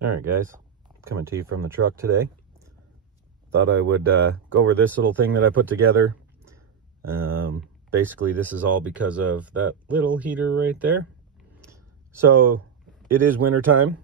All right, guys, coming to you from the truck today. Thought I would go over this little thing that I put together. Basically, this is all because of that little heater right there. So it is wintertime,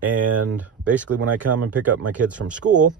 and basically when I come and pick up my kids from school,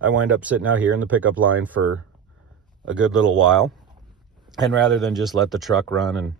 I wind up sitting out here in the pickup line for a good little while. And rather than just let the truck run and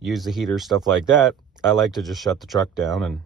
use the heater, stuff like that, I like to just shut the truck down and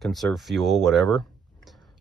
conserve fuel, whatever.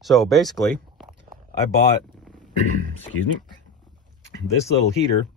So basically, I bought, excuse me, this little heater,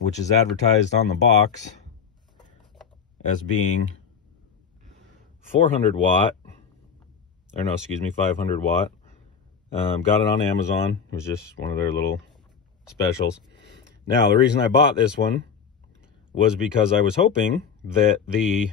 which is advertised on the box as being 400 watt, or no, excuse me, 500 watt. Got it on Amazon. It was just one of their little specials. Now, the reason I bought this one was because I was hoping that the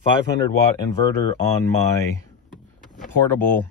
500 watt inverter on my portable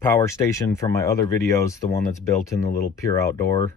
power station from my other videos, the one that's built in the little Pure Outdoor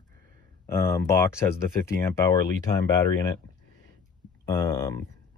box, has the 50 amp hour lead time battery in it.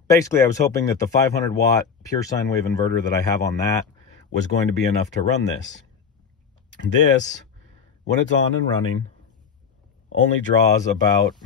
Basically, I was hoping that the 500 watt pure sine wave inverter that I have on that was going to be enough to run this. This, when it's on and running, only draws about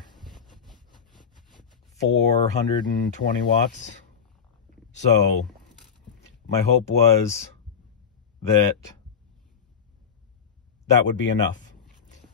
420 watts. So my hope was that that would be enough.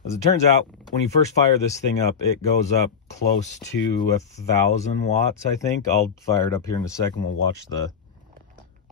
As it turns out, when you first fire this thing up, it goes up close to 1,000 watts, I think. I'll fire it up here in a second. We'll watch the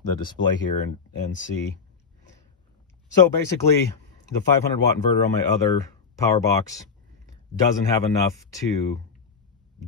display here and see. So basically, the 500 watt inverter on my other power box doesn't have enough to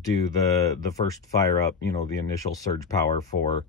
do the first fire up, you know, the initial surge power for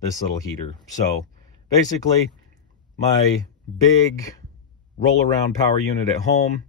this little heater. So basically, my big roll around power unit at home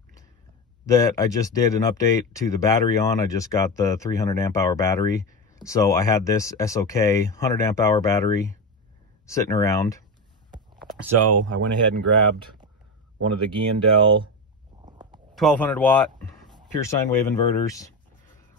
that I just did an update to the battery on. I just got the 300 amp hour battery. So I had this SOK 100 amp hour battery sitting around. So I went ahead and grabbed one of the Guiandel 1200 watt pure sine wave inverters.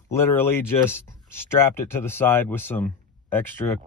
Literally just strapped it to the side with some extra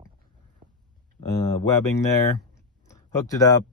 webbing there. Hooked it up.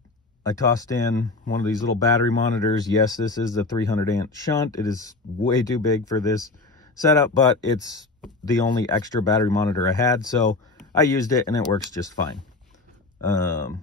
I tossed in one of these little battery monitors. Yes, this is the 300 amp shunt. It is way too big for this setup, but it's the only extra battery monitor I had, so I used it and it works just fine. And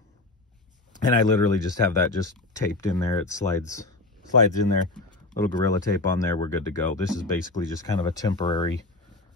I literally just have that just taped in there. It slides in there. Little Gorilla Tape on there. We're good to go. This is basically just kind of a temporary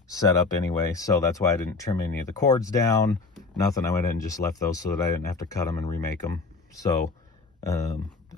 setup anyway, so that's why I didn't trim any of the cords down. Nothing. I went ahead and just left those so that I didn't have to cut them and remake them. So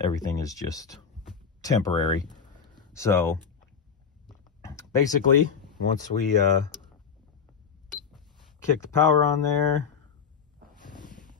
everything is just temporary. So basically, once we kick the power on there,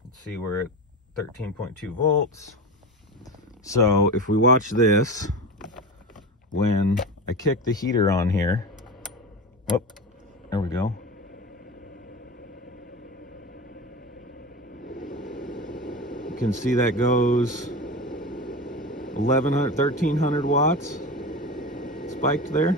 let's see, we're at 13.2 volts. So if we watch this, when I kick the heater on here, oh, there we go. You can see that goes 1,100, 1,300 watts spiked there.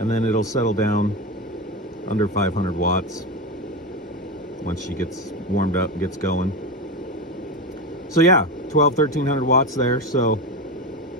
And then it'll settle down under 500 watts once she gets warmed up and gets going. So yeah, 1,300 watts there. So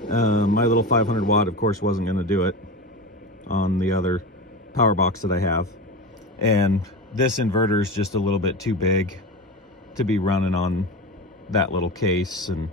my little 500 watt, of course, wasn't going to do it on the other power box that I have. And this inverter is just a little bit too big to be running on that little case and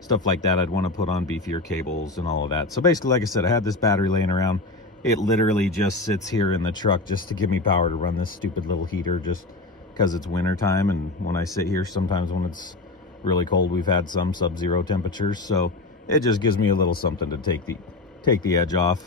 stuff like that. I'd want to put on beefier cables and all of that. So basically, like I said, I had this battery laying around. It literally just sits here in the truck just to give me power to run this stupid little heater, just because it's winter time. And when I sit here, sometimes when it's really cold, we've had some sub-zero temperatures, so it just gives me a little something to take the edge off.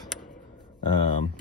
And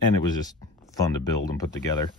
it was just fun to build and put together.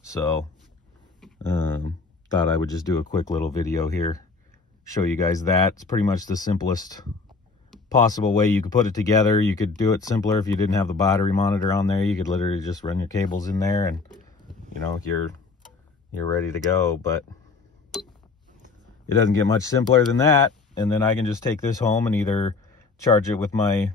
So thought I would just do a quick little video here, show you guys that. It's pretty much the simplest possible way you could put it together. You could do it simpler if you didn't have the battery monitor on there. You could literally just run your cables in there and, you know, you're ready to go. But it doesn't get much simpler than that. And then I can just take this home and either charge it with my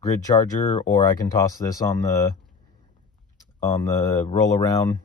grid charger, or I can toss this on the on the roll around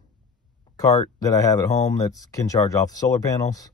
cart that I have at home that can charge off the solar panels.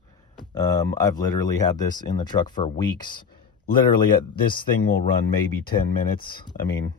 I've literally had this in the truck for weeks. Literally, this thing will run maybe 10 minutes. I mean,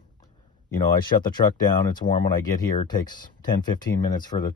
you know, I shut the truck down. It's warm when I get here. It takes 10-15 minutes for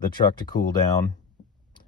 the truck to cool down.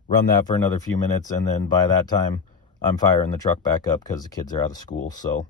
Run that for another few minutes, and then by that time, I'm firing the truck back up because the kids are out of school. So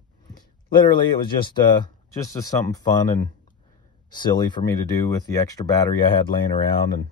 literally, it was just something fun and silly for me to do with the extra battery I had laying around and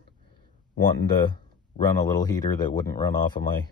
wanting to run a little heater that wouldn't run off of my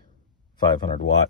500 watt.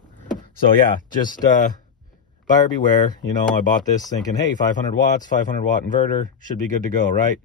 So yeah, just buyer beware. You know, I bought this thinking, hey, 500 watts, 500 watt inverter should be good to go, right?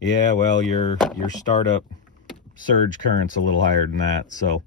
Yeah, well, your startup surge current's a little higher than that. So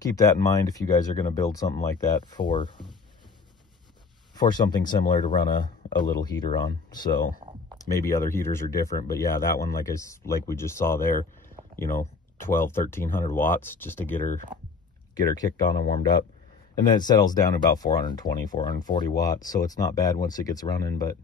keep that in mind if you guys are going to build something like that for something similar to run a little heater on. So maybe other heaters are different, but yeah, that one, like we just saw there, you know, 1300 watts just to get her kicked on and warmed up. And then it settles down to about 420, 440 watts. So it's not bad once it gets running, but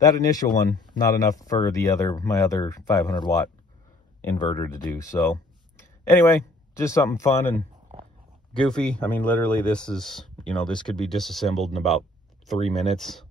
that initial one, not enough for my other 500 watt inverter to do. So anyway, just something fun and goofy. I mean, literally this is, you know, this could be disassembled in about 3 minutes.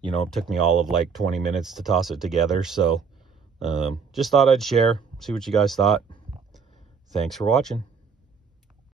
You know, it took me all of like 20 minutes to toss it together. So just thought I'd share, see what you guys thought. Thanks for watching.